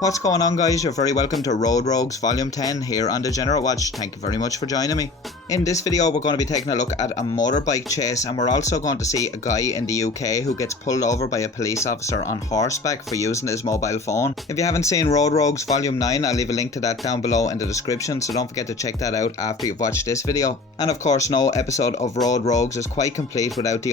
What's going on, guys? You're very welcome to Road Rogues Volume 10 here on Degenerate Watch. Thank you very much for joining me. In this video we're going to be taking a look at a motorbike chase, and we're also going to see a guy in the UK who gets pulled over by a police officer on horseback for using his mobile phone. If you haven't seen Road Rogues Volume 9, I'll leave a link to that down below in the description, so don't forget to check that out after you've watched this video. And of course, no episode of Road Rogues is quite complete without the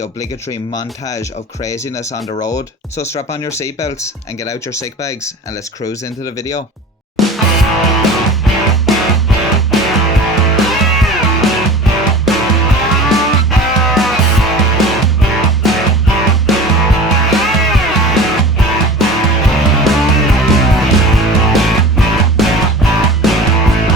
obligatory montage of craziness on the road. So strap on your seatbelts and get out your sick bags and let's cruise into the video.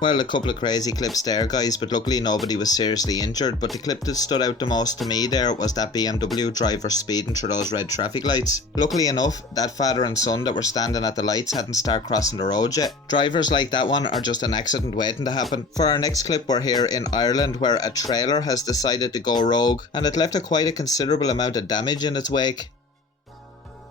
Well, a couple of crazy clips there, guys, but luckily nobody was seriously injured. But the clip that stood out the most to me there was that BMW driver speeding through those red traffic lights. Luckily enough, that father and son that were standing at the lights hadn't started crossing the road yet. Drivers like that one are just an accident waiting to happen. For our next clip, we're here in Ireland, where a trailer has decided to go rogue, and it left quite a considerable amount of damage in its wake.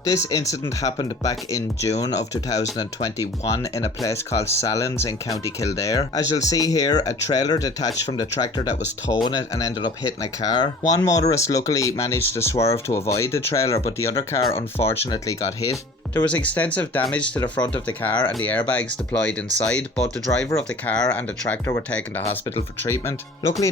This incident happened back in June of 2021 in a place called Sallins in County Kildare. As you'll see here, a trailer detached from the tractor that was towing it and ended up hitting a car. One motorist luckily managed to swerve to avoid the trailer, but the other car unfortunately got hit. There was extensive damage to the front of the car and the airbags deployed inside. Both the driver of the car and the tractor were taken to hospital for treatment. Luckily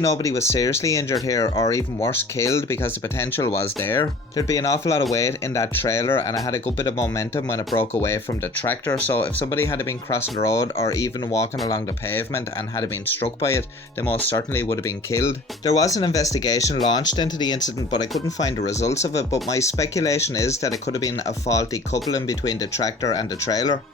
nobody was seriously injured here, or even worse, killed, because the potential was there. There'd be an awful lot of weight in that trailer, and it had a good bit of momentum when it broke away from the tractor, so if somebody had been crossing the road or even walking along the pavement and had been struck by it, they most certainly would have been killed. There was an investigation launched into the incident, but I couldn't find the results of it, but my speculation is that it could have been a faulty coupling between the tractor and the trailer.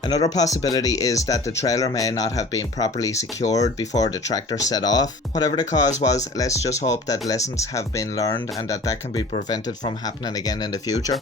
Another possibility is that the trailer may not have been properly secured before the tractor set off. Whatever the cause was, let's just hope that lessons have been learned and that can be prevented from happening again in the future.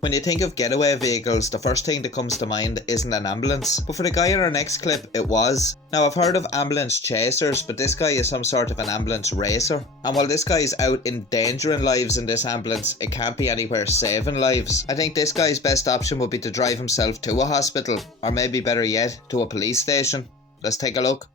When you think of getaway vehicles, the first thing that comes to mind isn't an ambulance, but for the guy in our next clip, it was. Now, I've heard of ambulance chasers, but this guy is some sort of an ambulance racer. And while this guy is out endangering lives in this ambulance, it can't be anywhere saving lives. I think this guy's best option would be to drive himself to a hospital, or maybe better yet, to a police station. Let's take a look.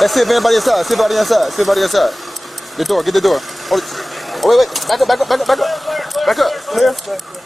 Let's see if anybody inside. See everybody inside. See everybody inside. The door. Get the door. Oh, wait. Back up. Back up. Clear.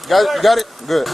Got it. You got it. Good.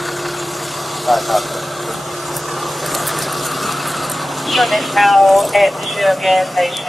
Units now at the Shell gas station.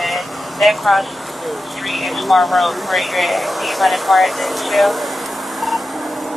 They cross the street in Smart Road where you're at. You're going to part the Shell.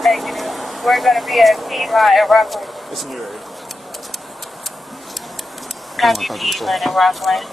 Thank you. We're going to be at Piedmont and Rockland. Listen here. Copy Piedmont and Rockland.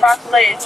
Rockledge.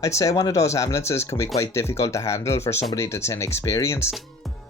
I'd say one of those ambulances can be quite difficult to handle for somebody that's inexperienced.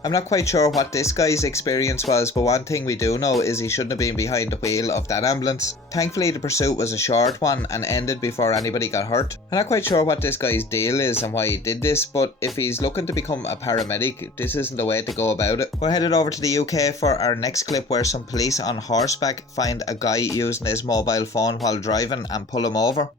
I'm not quite sure what this guy's experience was, but one thing we do know is he shouldn't have been behind the wheel of that ambulance. Thankfully the pursuit was a short one and ended before anybody got hurt. I'm not quite sure what this guy's deal is and why he did this, but if he's looking to become a paramedic, this isn't the way to go about it. We're headed over to the UK for our next clip where some police on horseback find a guy using his mobile phone while driving and pull him over.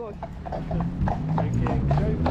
Oh,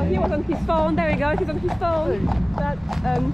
he was on his phone. There we go. He's on his phone. That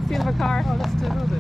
silver car. Oh, let's turn over.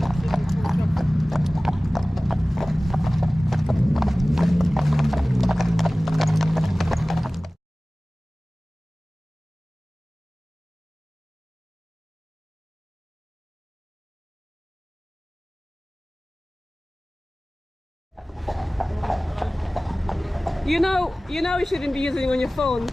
You know you shouldn't be using on your phone.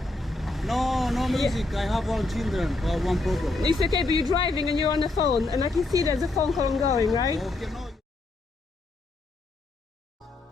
No music. I have one children. One problem. It's okay, but you're driving and you're on the phone, and I can see there's a phone call ongoing, right? Okay, no.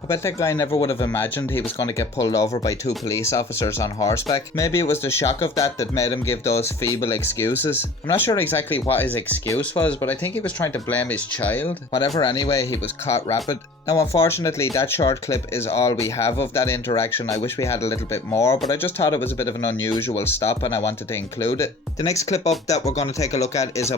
I bet that guy never would have imagined he was going to get pulled over by 2 police officers on horseback. Maybe it was the shock of that made him give those feeble excuses. I'm not sure exactly what his excuse was, but I think he was trying to blame his child. Whatever, anyway, he was caught rapid. Now unfortunately that short clip is all we have of that interaction. I wish we had a little bit more, but I just thought it was a bit of an unusual stop and I wanted to include it. The next clip up that we're going to take a look at is a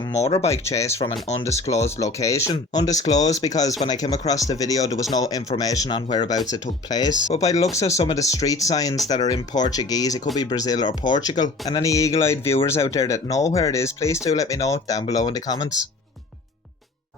motorbike chase from an undisclosed location. Undisclosed because when I came across the video there was no information on whereabouts it took place, but by the looks of some of the street signs that are in Portuguese, it could be Brazil or Portugal. And any eagle-eyed viewers out there that know where it is, please do let me know down below in the comments.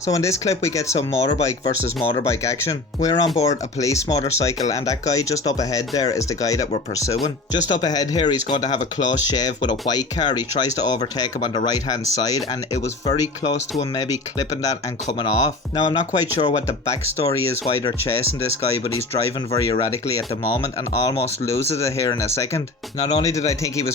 So in this clip we get some motorbike versus motorbike action. We're on board a police motorcycle and that guy just up ahead there is the guy that we're pursuing. Just up ahead here he's going to have a close shave with a white car. He tries to overtake him on the right hand side and it was very close to him maybe clipping that and coming off. Now I'm not quite sure what the backstory is why they're chasing this guy, but he's driving very erratically at the moment and almost loses it here in a second. Not only did I think he was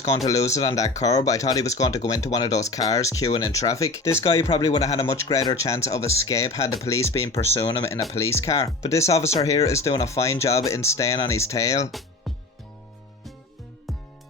going to lose it on that curb, I thought he was going to go into one of those cars queuing in traffic. This guy probably would have had a much greater chance of escape had the police been pursuing him in a police car. But this officer here is doing a fine job in staying on his tail.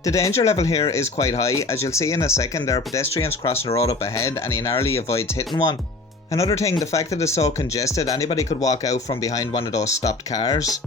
The danger level here is quite high. As you'll see in a second, there are pedestrians crossing the road up ahead and he narrowly avoids hitting one. Another thing, the fact that it's so congested, anybody could walk out from behind one of those stopped cars.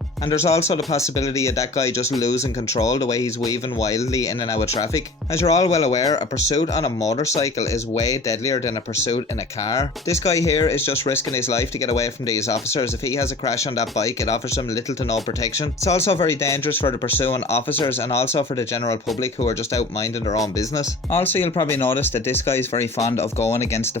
And there's also the possibility of that guy just losing control the way he's weaving wildly in and out of traffic. As you're all well aware, a pursuit on a motorcycle is way deadlier than a pursuit in a car. This guy here is just risking his life to get away from these officers. If he has a crash on that bike, it offers him little to no protection. It's also very dangerous for the pursuing officers and also for the general public who are just out minding their own business. Also, you'll probably notice that this guy is very fond of going against the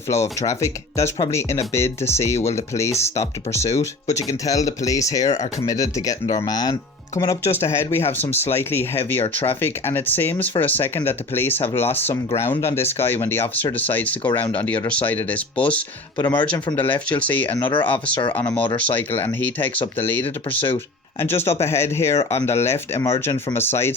flow of traffic. That's probably in a bid to see will the police stop the pursuit. But you can tell the police here are committed to getting their man. Coming up just ahead we have some slightly heavier traffic and it seems for a second that the police have lost some ground on this guy when the officer decides to go round on the other side of this bus, but emerging from the left you'll see another officer on a motorcycle and he takes up the lead of the pursuit. And just up ahead here on the left, emerging from a side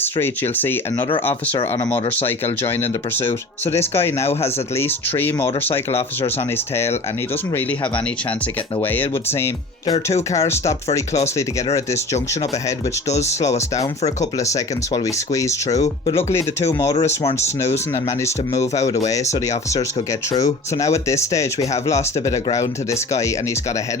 street, you'll see another officer on a motorcycle joining the pursuit. So this guy now has at least 3 motorcycle officers on his tail and he doesn't really have any chance of getting away, it would seem. There are 2 cars stopped very closely together at this junction up ahead, which does slow us down for a couple of seconds while we squeeze through. But luckily the 2 motorists weren't snoozing and managed to move out of the way so the officers could get through. So now at this stage we have lost a bit of ground to this guy and he's got ahead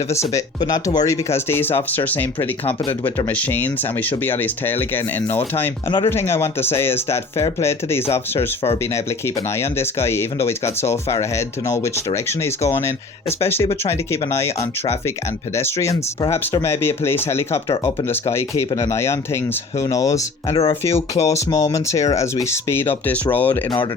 of us a bit. But not to worry because these officers seem pretty competent with their machines and we should be on his tail again in no time. Another thing I want to say is that fair play to these officers for being able to keep an eye on this guy even though he's got so far ahead to know which direction he's going in, especially with trying to keep an eye on traffic and pedestrians. Perhaps there may be a police helicopter up in the sky keeping an eye on things, who knows. And there are a few close moments here as we speed up this road in order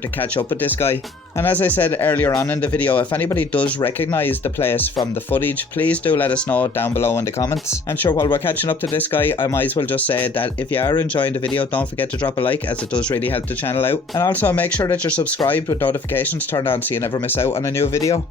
to catch up with this guy. And as I said earlier on in the video, if anybody does recognise the place from the footage, please do let us know down below in the comments. And sure, while we're catching up to this guy, I might as well just say that if you are enjoying the video, don't forget to drop a like as it does really help the channel out. And also make sure that you're subscribed with notifications turned on so you never miss out on a new video.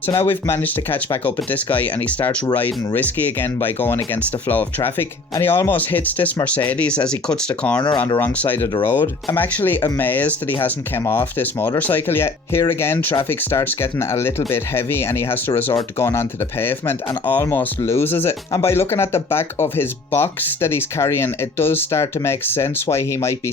So now we've managed to catch back up with this guy and he starts riding risky again by going against the flow of traffic. And he almost hits this Mercedes as he cuts the corner on the wrong side of the road. I'm actually amazed that he hasn't come off this motorcycle yet. Here again traffic starts getting a little bit heavy and he has to resort to going onto the pavement and almost loses it. And by looking at the back of his box that he's carrying, it does start to make sense why he might be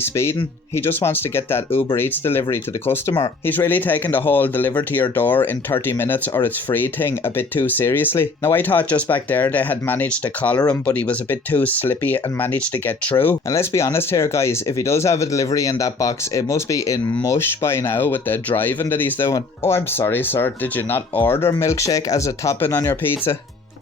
speeding. He just wants to get that Uber Eats delivery to the customer. He's really taken the whole deliver to your door in 30 minutes or it's free thing a bit too seriously. Now I thought just back there they had managed to collar him, but he was a bit too slippy and managed to get through. And let's be honest here guys, if he does have a delivery in that box, it must be in mush by now with the driving that he's doing. Oh, I'm sorry sir, did you not order milkshake as a topping on your pizza?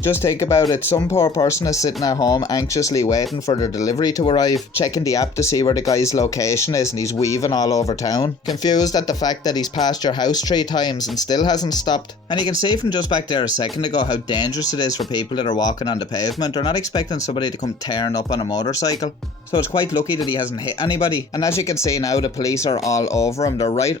Just think about it, some poor person is sitting at home anxiously waiting for their delivery to arrive, checking the app to see where the guy's location is, and he's weaving all over town, confused at the fact that he's passed your house 3 times and still hasn't stopped. And you can see from just back there a second ago how dangerous it is for people that are walking on the pavement. They're not expecting somebody to come tearing up on a motorcycle, so it's quite lucky that he hasn't hit anybody. And as you can see now, the police are all over him, they're right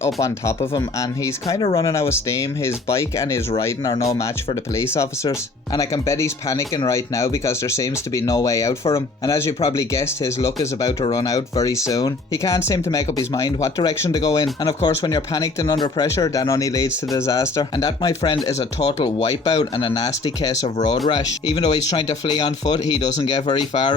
up on top of him, and he's kind of running out of steam. His bike and his riding are no match for the police officers, and I can bet he's panicking right now because there seems to be no way out for him. And as you probably guessed, his luck is about to run out very soon. He can't seem to make up his mind what direction to go in, and of course when you're panicked and under pressure, that only leads to disaster. And that, my friend, is a total wipeout and a nasty case of road rash. Even though he's trying to flee on foot, he doesn't get very far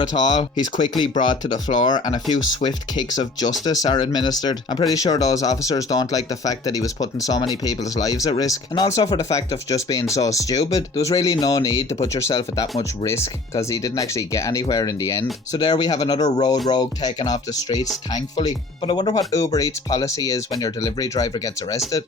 at all. He's quickly brought to the floor and a few swift kicks of justice are administered. I'm pretty sure those officers don't like the fact that he was putting so many people's lives at risk, and also for the fact of just being so stupid. There was really no need to put yourself at that much risk because he didn't actually get anywhere in the end. So there we have another road rogue taken off the streets, thankfully. But I wonder what Uber Eats policy is when your delivery driver gets arrested.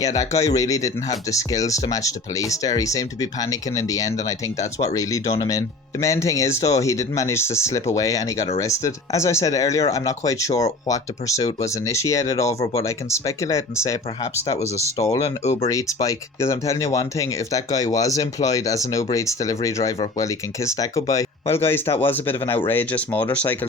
Yeah, that guy really didn't have the skills to match the police there. He seemed to be panicking in the end, and I think that's what really done him in. The main thing is though, he didn't manage to slip away and he got arrested. As I said earlier, I'm not quite sure what the pursuit was initiated over, but I can speculate and say perhaps that was a stolen Uber Eats bike. Because I'm telling you one thing, if that guy was employed as an Uber Eats delivery driver, well, he can kiss that goodbye. Well guys, that was a bit of an outrageous motorcycle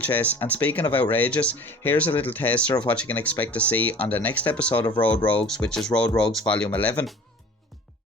chase, and speaking of outrageous, here's a little taster of what you can expect to see on the next episode of Road Rogues, which is Road Rogues Volume 11.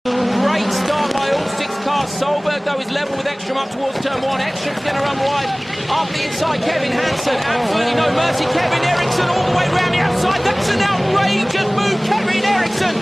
Great start by all 6 cars. Solberg though is level with Ekstrom up towards turn 1. Ekstrom's going to run wide. Up the inside, Kevin Hansen. Absolutely no mercy. Kevin Eriksson all the way round the outside. That's an outrageous move, Kevin Eriksson.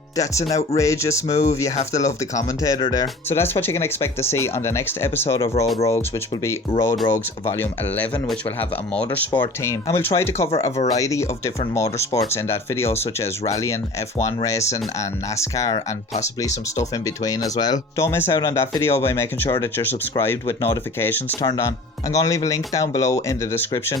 That's an outrageous move, you have to love the commentator there. So that's what you can expect to see on the next episode of Road Rogues, which will be Road Rogues Volume 11, which will have a motorsport team. And we'll try to cover a variety of different motorsports in that video, such as rallying, F1 racing and NASCAR, and possibly some stuff in between as well. Don't miss out on that video by making sure that you're subscribed with notifications turned on. I'm going to leave a link down below in the description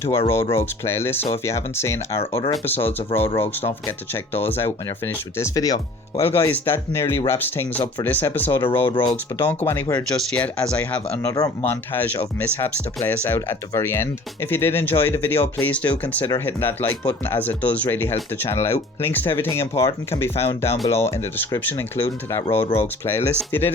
to our Road Rogues playlist, so if you haven't seen our other episodes of Road Rogues, don't forget to check those out when you're finished with this video. Well guys, that nearly wraps things up for this episode of Road Rogues, but don't go anywhere just yet as I have another montage of mishaps to play us out at the very end. If you did enjoy the video, please do consider hitting that like button as it does really help the channel out. Links to everything important can be found down below in the description, including to that Road Rogues playlist. If you did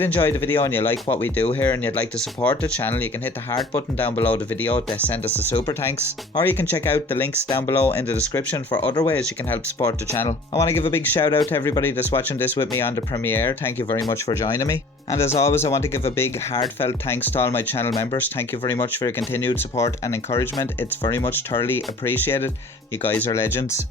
enjoy the video and you like what we do here and you'd like to support the channel, you can hit the heart button down below the video to send us a super thanks, or you can check out the links down below in the description for other ways you can help support the channel. I want to give a big shout out to everybody that's watching this with me on the premiere. Thank you very much for joining me. And as always, I want to give a big heartfelt thanks to all my channel members. Thank you very much for your continued support and encouragement. It's very much thoroughly appreciated. You guys are legends.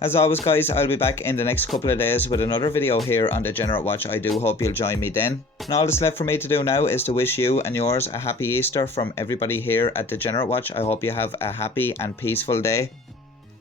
As always guys, I'll be back in the next couple of days with another video here on Degenerate Watch. I do hope you'll join me then. And all that's left for me to do now is to wish you and yours a happy Easter from everybody here at Degenerate Watch. I hope you have a happy and peaceful day.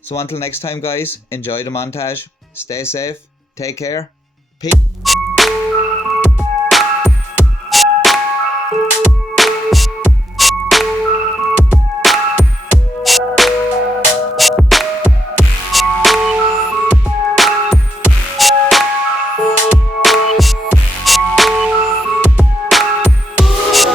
So until next time guys, enjoy the montage, stay safe, take care, peace.